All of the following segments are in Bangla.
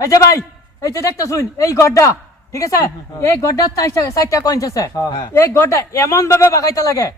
এই যে ভাই, এই যে দেখতে শুন, এই গড্ডা ঠিক আছে, এই গড্ডার চারটা কয়েন্স আছে। এই গড্ডা এমন ভাবে বাগাইতে লাগে,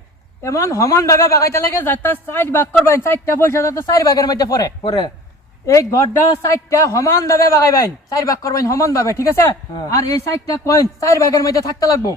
এমন সমান ভাবে বাগাইতে লাগে যাতে 4 ভাগ করবেন, 4টা পয়সা যাতে 4 ভাগের মধ্যে পড়ে। এই গড্ডা 4টা সমান ভাবে বাগাইবেন, 4 ভাগ করবেন সমান ভাবে, ঠিক আছে। আর এই 4টা কয়েন 4 ভাগের মধ্যে থাকতে লাগবো।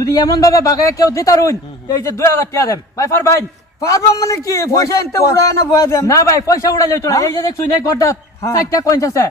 যদি এমন ভাবে বাগায় কেউ দিতারুন, এই যে 2000 টাকা দেন ভাই, পারবেন? পারবো মানে কি পয়সা আনতে উড়ায় না বয়া দেন? না ভাই, পয়সা উড়াই লইতো না। এই যে দেখছুন, এই গড্ডা 4টা কয়েন আছে,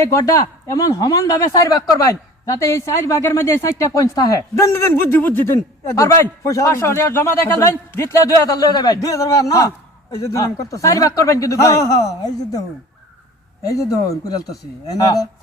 এই গড্ডা এমন সমান ভাবে 4 ভাগ করবেন যাতে এই 4 ভাগের মধ্যে এই 4টা কয়েন থাকে। দেন বুদ্ধি দেন। পারবেন? পয়সা 500 টাকা জমা দেখালেন, জিতলে 2000 লয়ে যাবেন। 2000 ভাব না, এই যে দিলাম করতেছি। 4 ভাগ করবেন কিন্তু ভাই। হ্যাঁ এই যে দেখুন কুড়ালতাছি।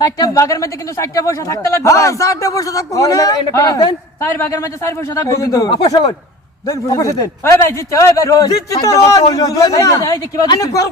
4টা ভাগের মধ্যে কিন্তু 4টা পয়সা থাকতে লাগবে ভাই। 4টা পয়সা থাকবো মানে 4 ভাগের মধ্যে 4 পয়সা থাকবে কিন্তু। দেন পয়সা দেন। ওই ভাই জিতছে, ওই ভাই রোজ জিতছি তো রোজ। এই যে কি বাদ আনে ঘর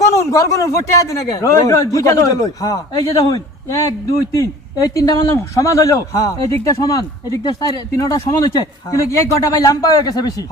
কোন ফটিয়া দিন আগে। রোজ বুঝা লই। হ্যাঁ এই যে দেখুন, 1 2 3 এই তিনটা মানে সমান হইলো। হ্যাঁ। এই দিকটা সমান, এই দিকটা তিনটা সমান হচ্ছে, কিন্তু এক গটা ভাই লাম্পা হয়ে গেছে বেশি।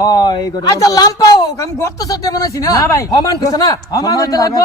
আচ্ছা লাম্পাও আমি ঘর তো সাথে বানাইছি না। না ভাই, সমান কিছু না। সমান হইতে লাগবো।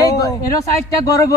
এই এরো 4টা ঘর হইব,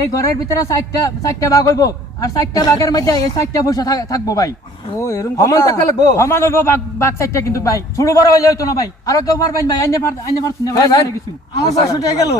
এই ঘরের ভিতরে 4টা ভাগ হইব, আর 4টা ভাগের মধ্যে এই 4টা পয়সা থাকবো ভাই। ও এরকম সমান থাকতে লাগবো। সমান হইব ভাগ 4টা কিন্তু ভাই। ছোট বড় হইলে হইতো না ভাই। আর কেউ পারবেন ভাই? আইনে পারছেন না ভাই? কিছু আমার 500 টাকা গেল।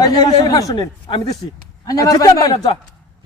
আমি দিচ্ছি। আইনে পারবেন ভাই?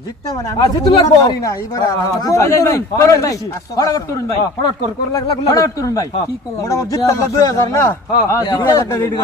জিততে মানে আর জিততে লাগবো। পারি না এবারে ভাই করুন ভাই, ফটাফট করুন ভাই, ফটাফট কর লাগলা ফটাফট করুন ভাই। কি করলাম? মোটামুটি জিততে 2000 না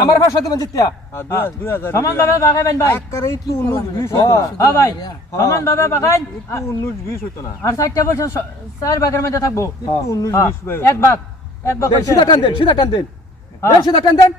আমার ভাষা দেবেন জিতিয়া। 2000 সমান ভাবে বাগাইবেন ভাই। একবারে একটু 19 20 হ্যাঁ ভাই, সমান ভাবে বাগাইন। একটু 19 20 হইতো না আর 4টা পয়সা 4 ভাগের মধ্যে থাকবো। একটু 19 হ্যাঁ, 20 ভাই এক ভাগ দেন, সিধা টান দেন, সিধা টান দেন। হ্যাঁ। দেন, সিধা টান দেন।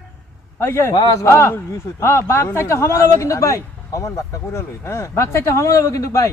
এই যে বাস, হ্যাঁ, 20 হইতো হ্যাঁ, ভাগ 4টা সমান হবে কিন্তু ভাই। সমান বাক্তা কইরা লই হ্যাঁ ভাগ 4টা সমান হবে কিন্তু ভাই।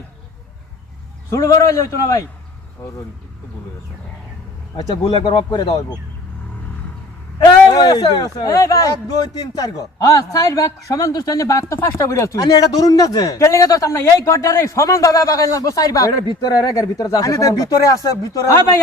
ছোট বড় হইলে হইতো না ভাই। ওর একটু ভুলে গেছে আচ্ছা, ভুল একবার অফ করে দাও হইব। এই ভাই 1 2 3 4 ঘর হ্যাঁ, 4 ভাগ সমান দুষ্ট না, ভাগ তো 5টা করে আছো। আনি এটা ধরুন না যে কেন লাগা তোর সামনে এই গড্ডারে সমান ভাবে বাগাইন লাগবো 4 ভাগ। এটার ভিতরে আর এর ভিতরে যা আছে আনি তো ভিতরে আছে ভিতরে হ্যাঁ ভাই,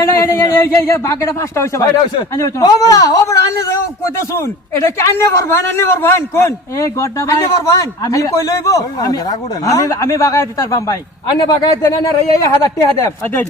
এই যে ভাগটা 5টা হইছে ভাই। ছয়টা হইছে। আনি হইতো ও না। বড়া আনে কইতে শুন। এটা কি আনে পারবেন কোন? এই গড্ডা ভাই আনে পারবেন? আমি কই লইব? রাগুড়ে না আমি বাগাই দিতার বাম ভাই। আনে বাগায় দেন না রে, এই 1000 টাকা দেন। দেন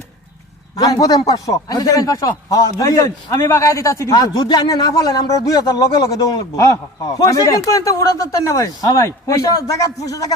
আমগো দেন 500 আমি দেবেন 500। হ্যাঁ, এই দেন, আমি বাগাই দিতাছি কিন্তু। আর যদি আনে না বলেন আমরা 2000 লগে লগে দেব লাগবো হ্যাঁ পয়সা কিন্তু এত উড়া দিতেন না ভাই। হ্যাঁ ভাই, পয়সা জায়গা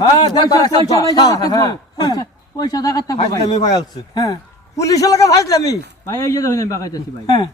হ্যাঁ, দেন, পয়সা ভাই হ্যাঁ, জাগাতে হ্যাঁ, থাকবো। পয়সা জাগাতে থাকবো ভাই। আমি ভাই আলছি হ্যাঁ পুলিশের লগে ভাজলামি। ভাই এই যে দেখুন আমি বাগাইতেছি ভাই। হ্যাঁ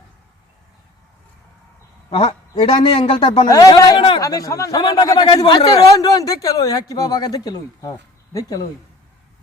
হ্যাঁ এটা নিয়ে অ্যাঙ্গেল টাইপ বানাই এই ভাই, আমি সমান ভাগে বাগাই দিব আচ্ছা আমরা। রন দেখে লই। হ্যাঁ কি বাবা দেখে লই। হ্যাঁ দেখে লই।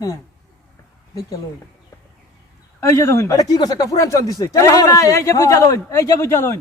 হ্যাঁ দেখে লই। এই যে দেখুন ভাই। এটা কি করছে? একটা পুরান চাল দিছে। এই ভাই, এই যে বুঝালুন, এই যে বুঝালুন,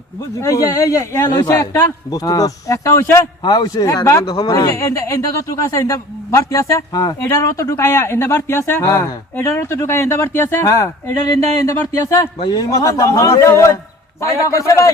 এই যে এল হইছে একটা, বস্তু দোষ একটা হইছে হ্যাঁ হইছে। এক ভাগ। সমান। এই যে এন্ডা যতটুকু আছে এন্ডা বাড়তি আছে, হ্যাঁ। এটার অতটুকু আয়া এন্ডা বাড়তি আছে, হ্যাঁ। এটার অতটুকু আয়া এন্ডা বাড়তি আছে, হ্যাঁ। এটার এন্ডা বাড়তি আছে। ভাই এই মাথা দাম হ্যাঁ, মারছে ওই, চাই ভাগ হইছে ভাই।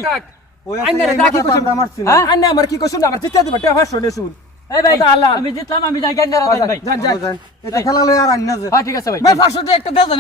ওই আইনে রে, এই ডাকি মাথা কইছুন। দাম মারছি না হ্যাঁ, আইনে আমার কি কইছুন? আমার জিতা দিবা টাকা 500 নে শুন। এই ভাই, ওটা আল্লাহ। আমি জিতলাম, আমি যাই গেন্ডারা ভাই। যান যান। এটা খেলা লই আর আন্না যে হ্যাঁ ঠিক আছে ভাই। ভাই 500 টাকা একটা দে দেন।